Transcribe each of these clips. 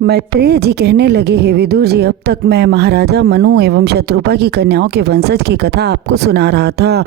मैत्रेय जी कहने लगे, हे विदुर जी, अब तक मैं महाराजा मनु एवं शत्रुपा की कन्याओं के वंशज की कथा आपको सुना रहा था।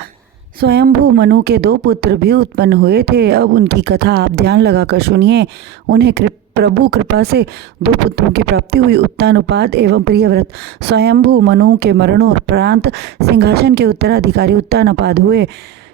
स्वयंभू मनु के 2 पुत्र भी उत्पन्न हुए थे। अब उनकी कथा आप ध्यान लगाकर सुनिए। उन्हें प्रभु कृपा से 2 पुत्रों की प्राप्ति हुई। उत्तानुपाद एवं प्रियव्रत। स्वयंभू मनु के मरणोपरांत सिंहासन के उत्तराधिकारी उत्तानपाद हुए।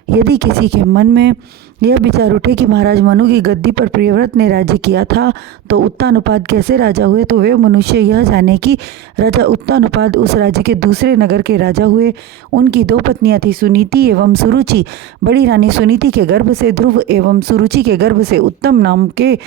यदि किसी के मन में यह विचार उठे कि महाराज मनु की गद्दी पर प्रियव्रत ने राज्य किया था तो उत्तानुपाद कैसे राजा हुए, तो वे मनुष्य यह जाने कि राजा उत्तानुपाद उस राज्य के दूसरे नगर के राजा हुए। उनकी 2 पत्नियां थी, सुनीति एवं सुरुचि। बड़ी रानी सुनीति के गर्भ से ध्रुव एवं सुरुचि के गर्भ से उत्तम नाम के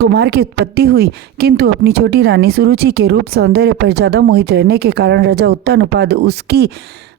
कुमार की उत्पत्ति हुई, किंतु अपनी छोटी रानी सुरुचि के रूप सौंदर्य पर ज्यादा मोहित रहने के कारण राजा उत्तानुपाद उसकी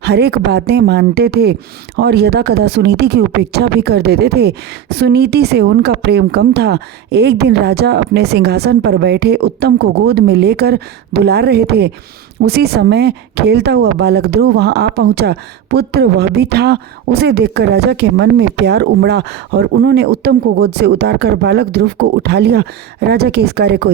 हर एक बातें मानते थे और यदा कदा सुनीति की उपेक्षा भी कर देते थे। सुनीति से उनका प्रेम कम था। एक दिन राजा अपने सिंहासन पर बैठे उत्तम को गोद में लेकर दुलार रहे थे। उसी समय खेलता हुआ बालक ध्रुव वहां आ पहुंचा। पुत्र वह भी था। उसे देखकर राजा के मन में प्यार उमड़ा और उन्होंने उत्तम को गोद से उतारकर बालक ध्रुव को उठा लिया। राजा के इस कार्य को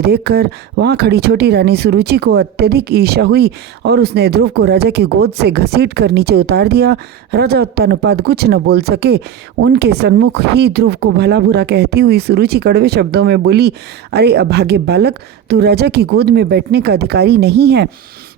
देखकर वहां खड़ी छोटी रानी सुरुचि को अत्यधिक ईर्ष्या हुई और उसने ध्रुव को राजा की गोद से घसीट कर नीचे उतार दिया। राजा उत्तानुपाद कुछ न बोल सके। उनके सन्मुख ही ध्रुव को भला बुरा कहती हुई सुरुचि कड़वे शब्दों में बोली, अरे अभागे बालक, तू राजा की गोद में बैठने का अधिकारी नहीं है।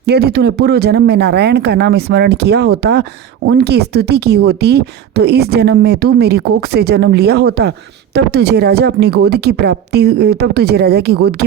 यदि तूने पूर्व जन्म में नारायण का नाम स्मरण किया होता, उनकी स्तुति की होती, तो इस जन्म में तू मेरी कोख से जन्म लिया होता। तब तुझे राजा की गोद की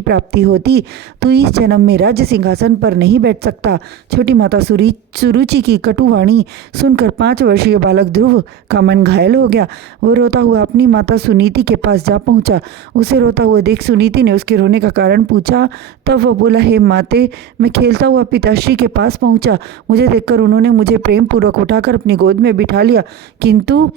प्राप्ति होती। तू इस जन्म में राज्य सिंहासन पर नहीं बैठ सकता। छोटी माता सुरुचि की कटुवाणी सुनकर 5 वर्षीय बालक ध्रुव का मन घायल हो गया। वो रोता हुआ अपनी माता सुनीति के पास जा पहुंचा। उसे रोता हुआ देख सुनीति ने उसके रोने का कारण पूछा। तब वह बोला, हे माते, मैं खेलता हुआ पिताश्री के पास पहुंचा। मुझे देखकर उन्होंने मुझे प्रेम पूर्वक उठाकर अपनी गोद में बिठा लिया, किंतु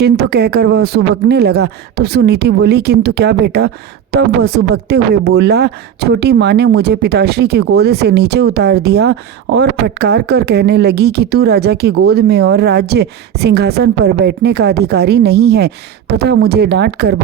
कहकर वह सुबकने लगा। तब सुनीति बोली, किंतु क्या बेटा? तब वह सुबकते हुए बोला, छोटी माँ ने मुझे पिताश्री की गोद से नीचे उतार दिया और फटकार कर कहने लगी कि तू राजा की गोद में और राज्य सिंहासन पर बैठने का अधिकारी नहीं है, तथा मुझे डांट कर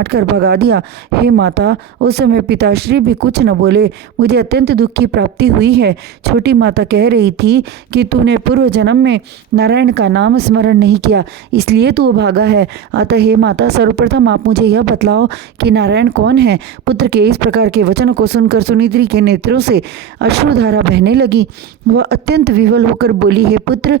भगा दिया। हे माता, उस समय पिताश्री भी कुछ न बोले। मुझे अत्यंत दुख की प्राप्ति हुई है। छोटी माता कह रही थी कि तूने पूर्व जन्म में नारायण का नाम स्मरण नहीं किया, इसलिए तू भागा है। अतः हे माता, सर्वप्रथम आप मुझे यह बतलाओ कि नारायण कौन है। पुत्र के इस प्रकार के वचनों को सुनकर सुनीति के नेत्रों से अश्रुधारा बहने लगी। वह अत्यंत विवल होकर बोली, हे पुत्र,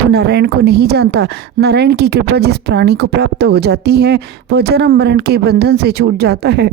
तू नारायण को नहीं जानता। नारायण की कृपा जिस प्राणी को प्राप्त हो जाती है वह जन्म मरण के बंधन से छूट जाता है।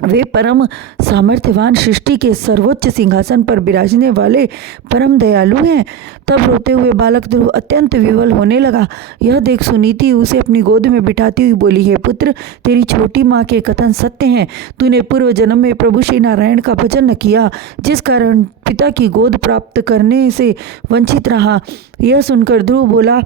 वे परम सामर्थ्यवान, सृष्टि के सर्वोच्च सिंहासन पर विराजने वाले परम दयालु हैं। तब रोते हुए बालक ध्रुव अत्यंत विवल होने लगा। यह देख सुनीति उसे अपनी गोद में बिठाती हुई बोली, हे पुत्र, तेरी छोटी माँ के कथन सत्य हैं। तूने पूर्व जन्म में प्रभु श्री नारायण का भजन न किया, जिस कारण पिता की गोद प्राप्त करने से वंचित रहा। यह सुनकर ध्रुव बोला,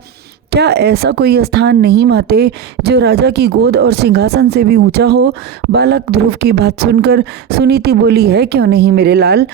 क्या ऐसा कोई स्थान नहीं माते जो राजा की गोद और सिंहासन से भी ऊंचा हो? बालक ध्रुव की बात सुनकर सुनीति बोली, है क्यों नहीं मेरे लाल,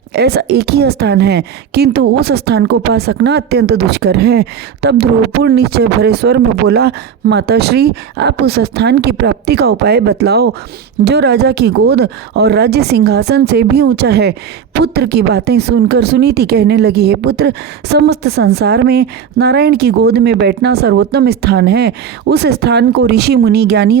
ऐसा एक ही स्थान है, किंतु उस स्थान को पा सकना अत्यंत दुष्कर है। तब ध्रुव पूर्ण निश्चय भरे स्वर में बोला, माताश्री, आप उस स्थान की प्राप्ति का उपाय बतलाओ जो राजा की गोद और राज्य सिंहासन से भी ऊंचा है। पुत्र की बातें सुनकर सुनीति कहने लगी, हे पुत्र, समस्त संसार में नारायण की गोद में बैठना सर्वोत्तम स्थान है। उस स्थान को ऋषि, मुनि, ज्ञानी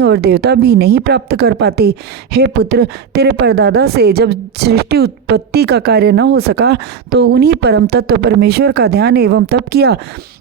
और देवता भी नहीं प्राप्त कर पाते। हे पुत्र, तेरे परदादा से जब सृष्टि उत्पत्ति का कार्य न हो सका तो उन्हीं परम तत्व परमेश्वर का ध्यान एवं तप किया,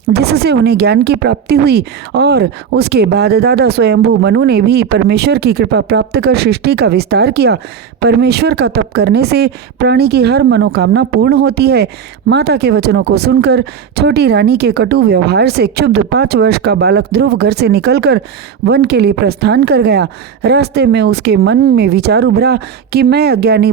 जिससे उन्हें ज्ञान की प्राप्ति हुई। और उसके बाद दादा स्वयंभू मनु ने भी परमेश्वर की कृपा प्राप्त कर सृष्टि का विस्तार किया। परमेश्वर का तप करने से प्राणी की हर मनोकामना पूर्ण होती है। माता के वचनों को सुनकर छोटी रानी के कटु व्यवहार से क्षुब्ध 5 वर्ष का बालक ध्रुव घर से निकलकर वन के लिए प्रस्थान कर गया। रास्ते में उसके मन में विचार उभरा कि मैं अज्ञानी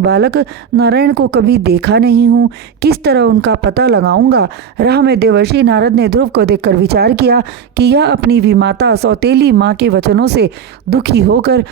बालक नारायण को कभी देखा नहीं हूँ, किस तरह उनका पता लगाऊंगा। राह में देवर्षि नारद ने ध्रुव को देखकर विचार किया कि यह अपनी विमाता सौतेली माँ के वचनों से दुखी होकर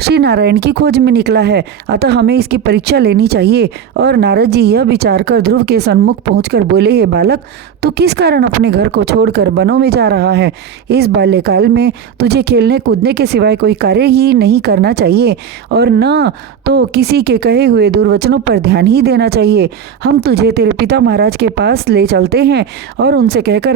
श्री नारायण की खोज में निकला है, अतः हमें इसकी परीक्षा लेनी चाहिए और नारद जी यह विचार कर ध्रुव के सन्मुख पहुंचकर बोले, हे बालक, तू किस कारण अपने घर को छोड़कर वनों में जा रहा है? इस बाल्यकाल में तुझे खेलने कूदने के सिवाय कोई कार्य ही नहीं करना चाहिए और न तो किसी के कहे हुए दुर्वचनों पर ध्यान ही देना चाहिए। हम तुझे तेरे पिता महाराज के पास ले चलते हैं और उनसे कहकर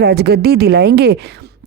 राजगद्दी दिलाएंगे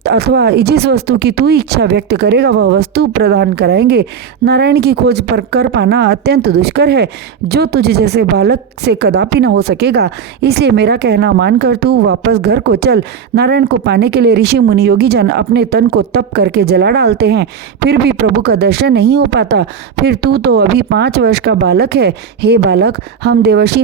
अथवा जिस वस्तु की तू इच्छा व्यक्त करेगा वह वस्तु प्रदान कराएंगे। नारायण की खोज पर कर पाना अत्यंत दुष्कर है, जो तुझे जैसे बालक से कदापि न हो सकेगा। इसलिए मेरा कहना मानकर तू वापस घर को चल। नारायण को पाने के लिए ऋषि मुनि योगी जन अपने तन को तप करके जला डालते हैं, फिर भी प्रभु का दर्शन नहीं हो पाता। फिर तू तो अभी 5 वर्ष का बालक है। हे बालक, हम देवर्षि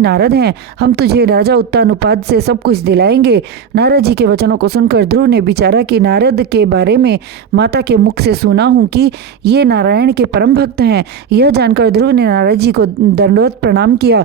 नारद हैं, हम तुझे राजा उत्तानुपाद से सब कुछ दिलाएंगे। नारद जी के वचनों को सुनकर ध्रुव ने विचारा कि नारद के बारे में माता के मुख से सुना हूँ कि ये नारायण के परम भक्त हैं। यह जानकर ध्रुव ने नारद जी को दंडवत प्रणाम किया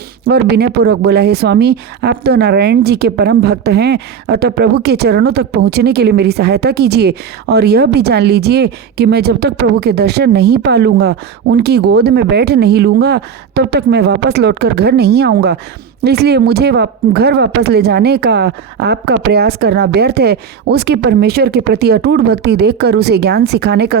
और विनयपूर्वक बोला, हे स्वामी, आप तो नारायण जी के परम भक्त हैं, अतः प्रभु के चरणों तक पहुँचने के लिए मेरी सहायता कीजिए और यह भी जान लीजिए कि मैं जब तक प्रभु के दर्शन नहीं पा लूँगा, उनकी गोद में बैठ नहीं लूँगा, तब तक मैं वापस लौटकर घर नहीं आऊँगा। इसलिए मुझे घर वापस ले जाने का आपका प्रयास करना व्यर्थ है। उसकी परमेश्वर के प्रति अटूट भक्ति देखकर उसे ज्ञान सिखाने का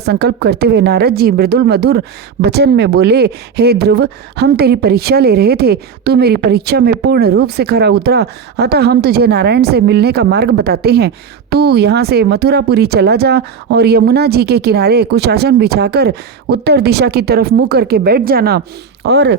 संकल्प करते हुए नारद जी मृदुल मधुर वचन में बोले, हे ध्रुव, हम तेरी परीक्षा ले रहे थे, तू मेरी परीक्षा में पूर्ण रूप से खरा उतरा, अतः हम तुझे नारायण से मिलने का मार्ग बताते हैं। तू यहाँ से मथुरापुरी चला जा और यमुना जी के किनारे कुछ आसन बिछाकर उत्तर दिशा की तरफ मुँह करके बैठ जाना। और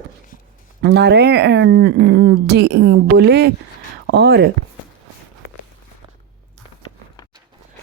नारायण जी बोले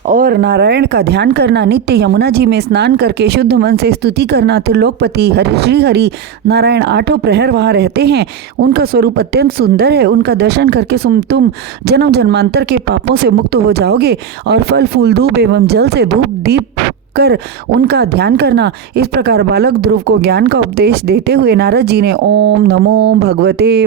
और नारायण का ध्यान करना, नित्य यमुना जी में स्नान करके शुद्ध मन से स्तुति करना। त्रिलोकपति श्री हरि नारायण 8 प्रहर वहाँ रहते हैं। उनका स्वरूप अत्यंत सुंदर है। उनका दर्शन करके तुम जन्म जन्मांतर के पापों से मुक्त हो जाओगे और फल फूल धूप एवं जल से धूप दीप कर उनका ध्यान करना। इस प्रकार बालक ध्रुव को ज्ञान का उपदेश देते हुए नारद जी ने ओम नमो भगवते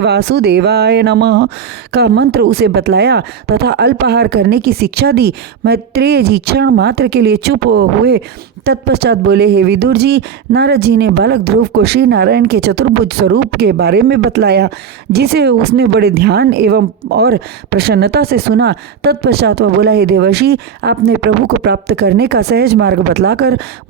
वासुदेवाय नमः का मंत्र उसे बतलाया तथा अल्पाहार करने की शिक्षा दी। मैत्रेय जी क्षण मात्र के लिए चुप हुए, तत्पश्चात बोले, हे विदुर जी, नारद जी ने बालक ध्रुव को श्री नारायण के चतुर्भुज स्वरूप के बारे में बतलाया, जिसे उसने बड़े ध्यान एवं और प्रसन्नता से सुना। तत्पश्चात वह बोला, हे देवर्षि, आपने प्रभु को प्राप्त करने का सहज मार्ग बतलाकर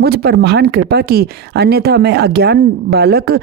मुझ पर महान कृपा की, अन्यथा मैं अज्ञान बालक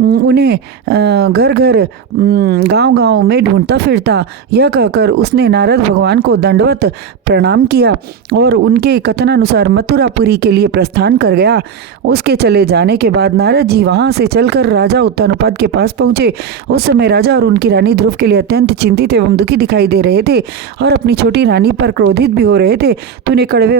उन्हें घर घर गांव गांव में ढूंढता फिरता। यह कहकर उसने नारद भगवान को दंडवत प्रणाम किया और उनके कथनानुसार मथुरापुरी के लिए प्रस्थान कर गया। उसके चले जाने के बाद नारद जी वहां से चलकर राजा उत्तानुपाद के पास पहुंचे। उस समय राजा और उनकी रानी ध्रुव के लिए अत्यंत चिंतित एवं दुखी दिखाई दे रहे थे और अपनी छोटी रानी पर क्रोधित भी हो रहे थे। तूने कड़वे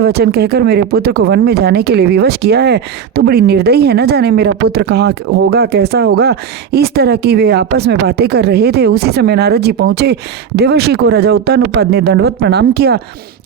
वचन कहकर मेरे पुत्र को वन में जाने के लिए विवश किया है। तू बड़ी निर्दयी है, न जाने मेरा पुत्र कहाँ होगा, कैसा होगा। इस तरह की वे आपस में बातें कर रहे थे। उसी समय नारद जी पहुंचे। देवर्षि को राजा उत्तानुपाद ने दंडवत प्रणाम किया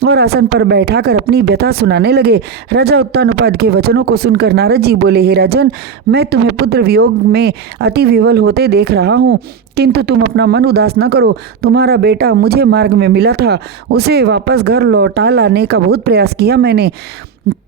और आसन पर बैठाकर अपनी व्यथा सुनाने लगे। राजा उत्तानुपाद के वचनों को सुनकर नारद जी बोले, हे राजन, मैं तुम्हें पुत्र वियोग में अति विवल होते देख रहा हूँ, किंतु तुम अपना मन उदास न करो। तुम्हारा बेटा मुझे मार्ग में मिला था, उसे वापस घर लौटा लाने का बहुत प्रयास किया मैंने,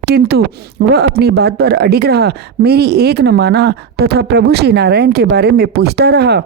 किंतु वह अपनी बात पर अडिग रहा, मेरी एक न माना तथा प्रभु श्री नारायण के बारे में पूछता रहा।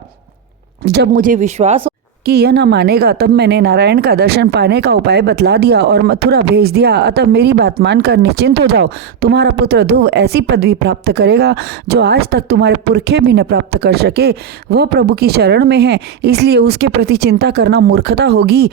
जब मुझे विश्वास कि यह न मानेगा, तब मैंने नारायण का दर्शन पाने का उपाय बतला दिया और मथुरा भेज दिया। अतः मेरी बात मानकर निश्चिंत हो जाओ। तुम्हारा पुत्र ध्रुव ऐसी पदवी प्राप्त करेगा जो आज तक तुम्हारे पुरखे भी न प्राप्त कर सके। वह प्रभु की शरण में है, इसलिए उसके प्रति चिंता करना मूर्खता होगी।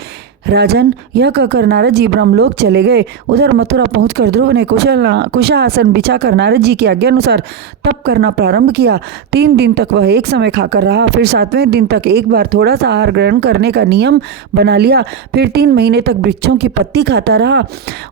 राजन, यह कहकर नारद जी ब्रह्मलोक चले गए। उधर मथुरा पहुंचकर ध्रुव ने कुशासन बिछाकर नारद जी की आज्ञा अनुसार तप करना प्रारंभ किया। 3 दिन तक वह एक समय खाकर रहा, फिर 7वें दिन तक एक बार थोड़ा सा आहार ग्रहण करने का नियम बना लिया, फिर 3 महीने तक वृक्षों की पत्ती खाता रहा।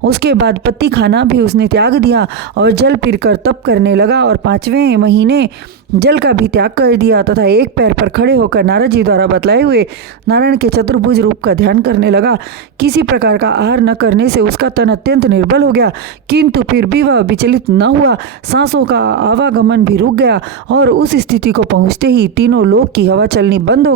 उसके बाद पत्ती खाना भी उसने त्याग दिया और जल पीकर तप करने लगा और 5वें महीने जल का भी त्याग कर दिया तथा एक पैर पर खड़े होकर नारद जी द्वारा बतलाए हुए नारायण के चतुर्भुज रूप का ध्यान करने लगा। किसी प्रकार का आहार न करने से उसका तन अत्यंत निर्बल हो गया, किंतु फिर भी वह विचलित न हुआ। सांसों का आवागमन भी रुक गया और उस स्थिति को पहुंचते ही तीनों लोक की हवा चलनी बंद हो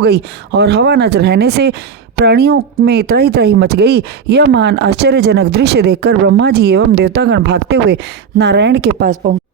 गई और हवा न रहने से प्राणियों में त्राही त्राही मच गई। यह महान आश्चर्यजनक दृश्य देखकर ब्रह्मा जी एवं देवतागण भागते हुए नारायण के पास पहुंचे।